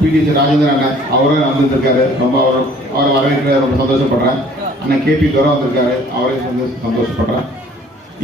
BDC Rajendran அண்ணன் அவரும் வந்திருக்காரு. ரொம்ப அவரை வரவேற்க ரொம்ப சந்தோஷப்படுறேன். அண்ணன் கேபி துரை வந்திருக்காரு, அவரையும் வந்து சந்தோஷப்படுறேன்.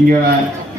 இங்கே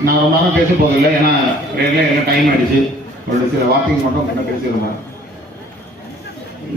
நான் ரொம்ப நேரம் பேச போதில்லை, ஏன்னா ரெகுலர் எல்லாம் டைம் ஆகிடுச்சு. ஒரு சில வார்த்தைகள் மட்டும் என்ன பேசியிருந்தேன்.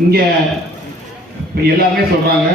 இங்கே இப்போ எல்லாருமே சொல்கிறாங்க,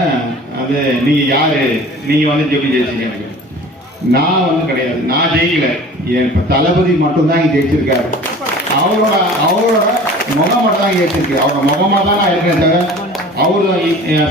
அது நீங்கள் யார், நீங்கள் வந்து எப்படி ஜெயிச்சிங்க? எனக்கு நான் வந்து கிடையாது, நான் ஜெயிக்கல. என் இப்போ தளபதி மட்டும்தான் இங்கே ஜெயிச்சிருக்காரு. அவரோட முகம் மட்டும் தான் ஜெயிச்சிருக்கு. அவரோட முகமாக தான் நான் இருக்கேன் தவிர அவரு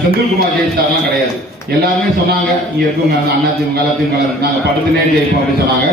செந்தில்குமார் ஜெயிச்சாரெலாம் கிடையாது. எல்லாருமே சொன்னாங்க, இங்கே இருக்கவங்க அண்ணா திமுக நாங்கள் படுத்துனே ஜெயிப்போம் அப்படின்னு சொன்னாங்க.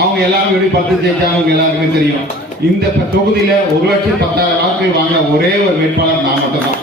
அவங்க எல்லாரும் எப்படி படுத்து ஜெயிச்சாங்க அவங்க எல்லாருக்குமே தெரியும். இந்த தொகுதியில் 1,10,000 வாக்குகள் வாங்கின ஒரே ஒரு வேட்பாளர் நான் மட்டும்தான்.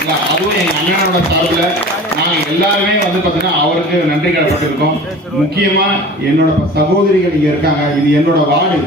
இல்லை, அதுவும் எங்கள் அண்ணனோட சார்பில் நாங்கள் எல்லாருமே வந்து பார்த்தீங்கன்னா அவருக்கு நன்றி கடப்பட்டிருக்கோம். முக்கியமாக என்னோட சகோதரிகள் இங்கே இருக்காங்க. இது என்னோட வார்டு,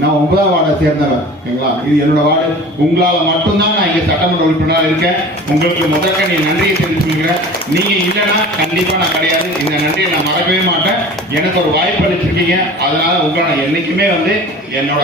நான் 9ஆம் வார்டை சேர்ந்தவன். சரிங்களா? இது என்னோட வார்டு. உங்களால் மட்டும்தான் நான் இங்கே சட்டமன்ற உறுப்பினராக இருக்கேன். உங்களுக்கு முதற்க நீ நன்றியை தெரிவிச்சுக்கிறேன். நீங்கள் இல்லைன்னா கண்டிப்பாக நான் கிடையாது. இந்த நன்றியை நான் மறக்கவே மாட்டேன். எனக்கு ஒரு வாய்ப்பு அளிச்சிருக்கீங்க, அதனால உங்களை நான் என்றைக்குமே வந்து என்னோட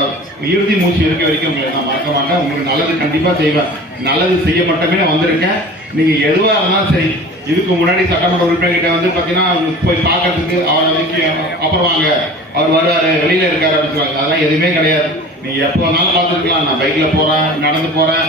இறுதி மூச்சு இருக்க வரைக்கும் உங்களை நான் மறக்க மாட்டேன். உங்களுக்கு நல்லது கண்டிப்பாக செய்வேன். நல்லது செய்ய மட்டுமே நான் வந்திருக்கேன். நீங்கள் எதுவாக இருந்தாலும் சரி, இதுக்கு முன்னாடி சட்டமன்ற உறுப்பினர்கிட்ட வந்து பார்த்தீங்கன்னா போய் பார்க்கறதுக்கு அவரை வந்து அப்புறம் வாங்க, அவர் வருவார், வெளியில் இருக்காரு அப்படின்னு சொல்லுவாங்க. அதெல்லாம் எதுவுமே கிடையாது. நீங்கள் எப்போ வேணாலும் பார்த்துருக்கலாம். நான் பைக்கில் போகிறேன், நடந்து போகிறேன்,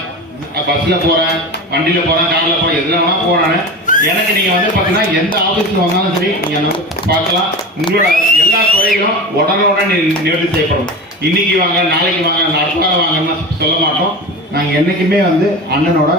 பஸ்ஸில் போகிறேன், வண்டியில் போகிறேன், காரில் போகிறேன், எதில் வேணால் போகிறேன். எனக்கு நீங்கள் வந்து பார்த்தீங்கன்னா எந்த ஆஃபீஸில் வந்தாலும் சரி நீங்கள் நம்ம பார்க்கலாம். உங்களோட எல்லா குறைகளும் உடனுடன் நிவர்த்தி செய்யப்படும். இன்னைக்கு வாங்க, நாளைக்கு வாங்க, அடுத்த வாரம் வாங்கன்னு சொல்ல மாட்டோம். நாங்கள் என்றைக்குமே வந்து அண்ணனோட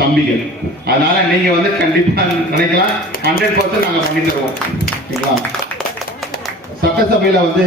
தம்பிகள். அதனால நீங்க வந்து கண்டிப்பா நினைக்கலாம் 100% நாங்க பண்ணி தருவோம். சரிங்களா? சட்டசபையில வந்து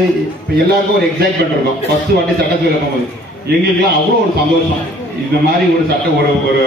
எல்லாருக்கும் ஒரு எக்ஸைட்மெண்ட் இருக்கும். ஃபர்ஸ்ட் வாட்டி சட்டசபையில போகும்போது எங்களுக்குலாம் அவ்வளோ ஒரு சந்தோஷம். இந்த மாதிரி ஒரு ஒரு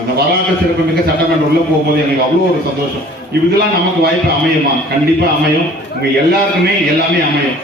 இந்த வரலாற்று சிறப்புமிக்க சட்டமன்றம் உள்ள போகும்போது எங்களுக்கு அவ்வளோ ஒரு சந்தோஷம். இதெல்லாம் நமக்கு வாய்ப்பு அமையுமா? கண்டிப்பா அமையும். உங்க எல்லாருக்குமே எல்லாமே அமையும்.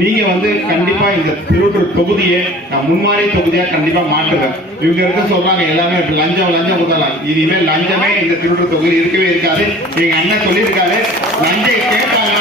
நீங்க வந்து கண்டிப்பா இந்த திருவள்ளூர் தொகுதியை நான் முன்மாதிரி தொகுதியா கண்டிப்பா மாற்றுவேன். இவங்க இருக்க சொல்றாங்க எல்லாமே லஞ்சம் கொடுத்தலாம். இனிமே லஞ்சமே இந்த திருவள்ளூர் தொகுதி இருக்கவே இருக்காது. எங்க அண்ணன் சொல்லியிருக்காரு, லஞ்சம் கேட்பாங்க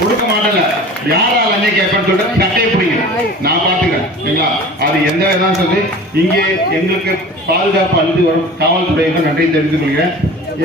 கொடுக்க மாட்டேன், யாரா லஞ்சம் கேட்பேன்னு சொல்லிட்டு சட்டையை பிடிங்க, நான் பாத்துக்கிறேன். சரிங்களா? அது எந்த விதம் சொல்லி இங்கே எங்களுக்கு பாதுகாப்பு அளித்து வரும் காவல்துறைக்கு நன்றி தெரிவித்துக் கொள்கிறேன்.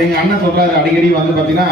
எங்க அண்ணன் சொல்றாரு, அடிக்கடி வந்து பாத்தீங்கன்னா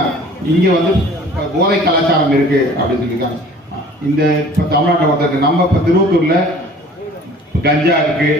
இங்க வந்து போதை கலாச்சாரம் இருக்கு அப்படின்னு சொல்லியிருக்காங்க. இந்த இப்ப தமிழ்நாட்டை பொறுத்த நம்ம இப்ப திருவள்ளூர்ல கஞ்சா இருக்கு,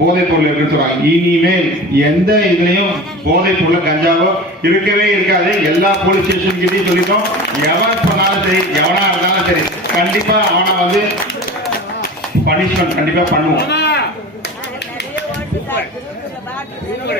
போதைப் பொருள் இருக்குன்னு சொல்றாங்க. இனிமேல் எந்த இதுலயும் போதைப் பொருள் கஞ்சாவோ இருக்கவே இருக்காது. எல்லா போலீஸ் ஸ்டேஷன் கிட்டையும் சொல்லிட்டோம். எவன் பண்ணாலும் சரி, எவனா இருந்தாலும் சரி, கண்டிப்பா அவனை வந்து பனிஷ்மெண்ட் கண்டிப்பா பண்ணுவோம்.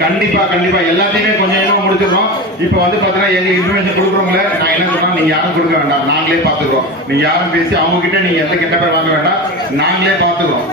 கண்டிப்பா எல்லாத்தையுமே கொஞ்சம் முடிச்சிடறோம். இப்ப வந்து பாத்தீங்கன்னா எங்களுக்கு இன்ஃபர்மேஷன் கொடுக்குறவங்கள நான் என்ன சொல்றேன், நீங்க யாரும் கொடுக்க வேண்டாம், நாங்களே பாத்துக்கிறோம். நீங்க யாரும் பேசி அவங்க கிட்ட நீங்க எந்த கெட்ட பேர் வாங்க வேண்டாம், நாங்களே பாத்துக்கிறோம்.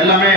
எல்லாமே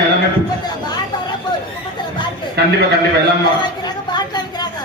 கண்டிப்பா எல்லாம்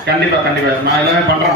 கண்டிப்பா நான் எல்லாமே பண்றேன்.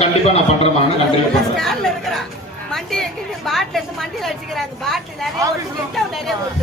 கண்டிப்பா நான் பண்றேன்.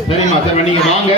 சரிம்மா, சரி நீங்க வாங்க,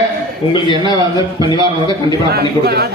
உங்களுக்கு என்ன வந்து நிவாரணம் கண்டிப்பா நான் பண்ணி கொடுக்குறேன்.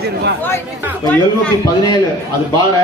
717 அது பார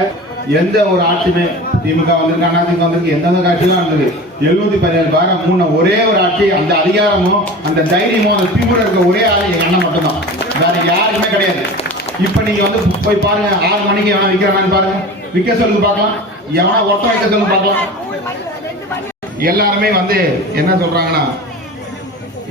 எந்த ஒரு ஆட்சியுமே திமுக வந்திருக்கு, அதிமுக வந்திருக்கு, எந்தெந்த காட்சியெல்லாம் இருந்தது. 717 பார மூணு ஒரே ஒரு ஆட்சி. அந்த அதிகாரமும் அந்த தைரியமும் அந்த திமுக இருக்க ஒரே ஆள் எங்க அண்ணன் மட்டும்தான், வேற யாருக்குமே கிடையாது. இப்ப நீங்க வந்து போய் பாருங்க, 6 மணிக்கு எவனா விற்கிறானு பாருங்க, விற்க சொல்லுங்க பார்க்கலாம், எவனா ஒட்டம் வைக்க சொல்லுங்க பார்க்கலாம். எல்லாருமே வந்து என்ன சொல்றாங்கன்னா,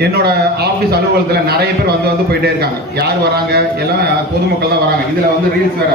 என்னோட ஆபீஸ் அலுவலகத்துல நிறைய பேர் வந்து போயிட்டே இருக்காங்க. யார் வராங்க? எல்லாம் பொதுமக்கள் தான் வராங்க. இதுல வந்து ரீல்ஸ் வேற,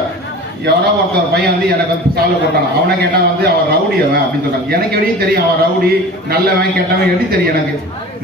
யாரோ ஒருத்தர் பையன் வந்து எனக்கு வந்து சால்வ போட்டாங்க. அவனை கேட்டா வந்து அவன் ரவுடி அவன் அப்படின்னு சொல்றாங்க. எனக்கு எப்படி தெரியும் அவன் ரவுடி நல்லவன் கெட்டவன் எப்படி தெரியும் எனக்கு?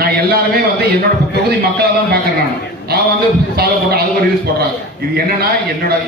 நான் எல்லாருமே வந்து என்னோட தொகுதி மக்களை தான் பாக்குறேன். அவன் வந்து சால்வ போட்டான், அதுக்கு ரீல்ஸ் போடுறாங்க. இது என்னன்னா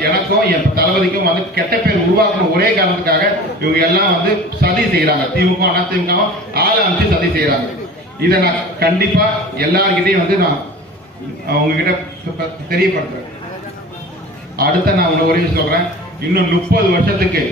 எனக்கும் என் தளபதிக்கும் வந்து கெட்ட பேர் உருவாக்கணும் ஒரே காரணத்துக்காக இவங்க எல்லாம் வந்து சதி செய்யறாங்க. திமுக அதிமுக ஆளை அமைச்சு சதி செய்யறாங்க. இதை நான் கண்டிப்பா எல்லார்கிட்டையும் வந்து நான் அவங்ககிட்ட தெரியப்படுத்துறேன். அடுத்த நான் ஒரே சொல்றேன், இன்னும் 30 வருஷத்துக்கு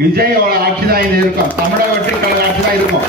விஜயோட ஆட்சி தான் இது இருக்கும். தமிழக வெற்றி கழக ஆட்சி தான் இருக்கும்.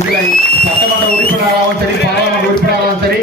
இதுல சட்டமன்ற உறுப்பினராகவும் சரி, பாராளுமன்ற உறுப்பினராகவும் சரி,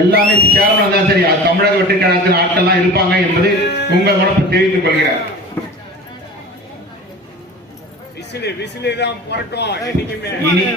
எல்லாமே சேர்மன் தான் சரி, அது தமிழக வெற்றி கழகத்தின் ஆட்கள் தான் இருப்பாங்க என்பது உங்கள் மூலம் தெரிவித்துக் கொள்கிறேன்.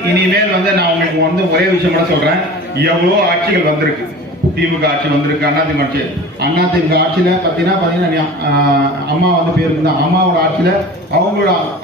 இனிமேல் வந்து நான் உங்களுக்கு வந்து ஒரே விஷயம் கூட சொல்றேன். எவ்வளோ ஆட்சிகள் வந்திருக்கு, திமுக ஆட்சி வந்திருக்கு, அதிமுக ஆட்சியில பாத்தீங்கன்னா அம்மா வந்து பேர் இருந்தா அம்மாவோட ஆட்சியில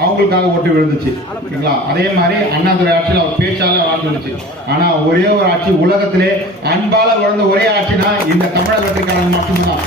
அவங்களுக்காக ஓட்டு விழுந்துச்சு. சரிங்களா? அதே மாதிரி அண்ணாதுரை ஆட்சியில் அவர் பேச்சால வாழ்ந்துருச்சு. ஆனா ஒரே ஒரு ஆட்சி உலகத்திலே அன்பால வளர்ந்த ஒரே ஆட்சினா இந்த தமிழக வெற்றிக்காரங்க மட்டும்தான்.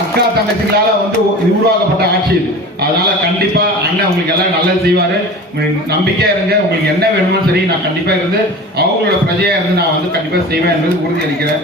அக்கா தங்கச்சிகளால வந்து உருவாக்கப்பட்ட ஆட்சி இது. அதனால கண்டிப்பா அண்ணன் உங்களுக்கு எல்லாம் நல்லது செய்வாரு. நம்பிக்கையா இருங்க. உங்களுக்கு என்ன வேணுமோ சரி, நான் கண்டிப்பா இருந்து அவங்களோட பிரஜையா இருந்து நான் வந்து கண்டிப்பா செய்வேன் என்பது உறுதி அளிக்கிறேன்.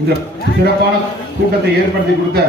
இந்த சிறப்பான கூட்டத்தை ஏற்படுத்தி கொடுத்த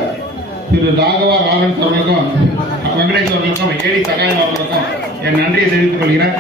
திரு ராகவா ராவன்ஸ் அவர்களுக்கும், வெங்கடேஷ் அவர்களுக்கும், ஏடி சகாயம் அவர்களுக்கும் என் நன்றியை தெரிவித்துக் கொள்கிறேன்.